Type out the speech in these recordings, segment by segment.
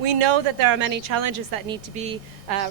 We know that there are many challenges that need to be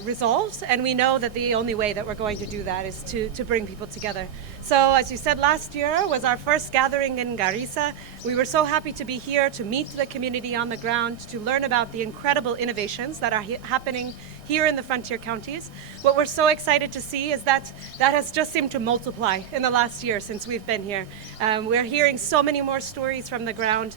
resolved, and we know that the only way that we're going to do that is to bring people together. So as you said, last year was our first gathering in Garissa. We were so happy to be here to meet the community on the ground, to learn about the incredible innovations that are happening here in the frontier counties. What we're so excited to see is that has just seemed to multiply in the last year since we've been here. We're hearing so many more stories from the ground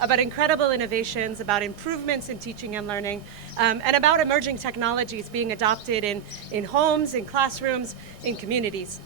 about incredible innovations, about improvements in teaching and learning, and about emerging technologies being adopted in homes, in classrooms, in communities.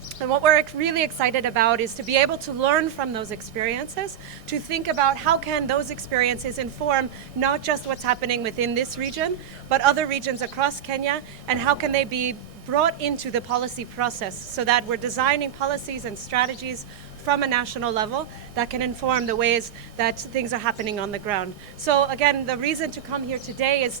And what we're really excited about is to be able to learn from those experiences, to think about how can those experiences inform not just what's happening within this region, but other regions across Kenya, and how can they be brought into the policy process so that we're designing policies and strategies from a national level that can inform the ways that things are happening on the ground. So again, the reason to come here today is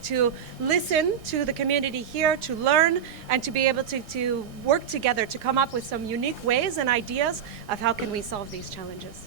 to listen to the community here, to learn, and to be able to work together to come up with some unique ways and ideas of how can we solve these challenges.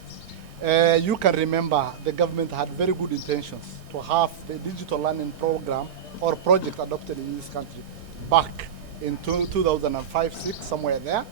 You can remember the government had very good intentions to have the digital learning program or project adopted in this country back in 2005-6, somewhere there.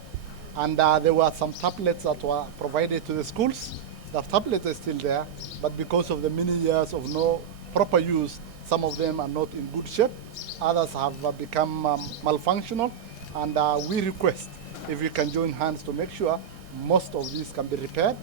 And there were some tablets that were provided to the schools. The tablets are still there, but because of the many years of no proper use, some of them are not in good shape. Others have become malfunctional, and we request if you can join hands to make sure most of these can be repaired.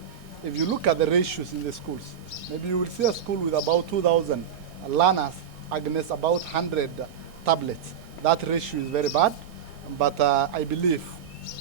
If you look at the ratios in the schools, maybe you will see a school with about 2,000 learners against about 100 tablets. That ratio is very bad, but I believe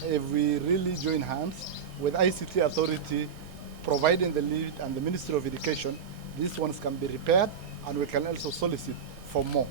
if we really join hands with ICT Authority providing the lead and the Ministry of Education, these ones can be repaired, and we can also solicit for more.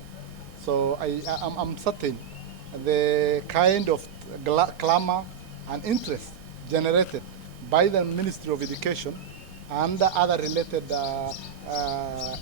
So I'm certain the kind of clamor and interest generated by the Ministry of Education and the other related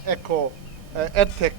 EdTech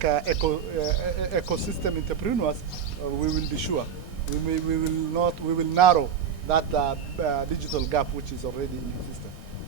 ecosystem entrepreneurs, we will be sure. We will narrow that digital gap which is already in existence.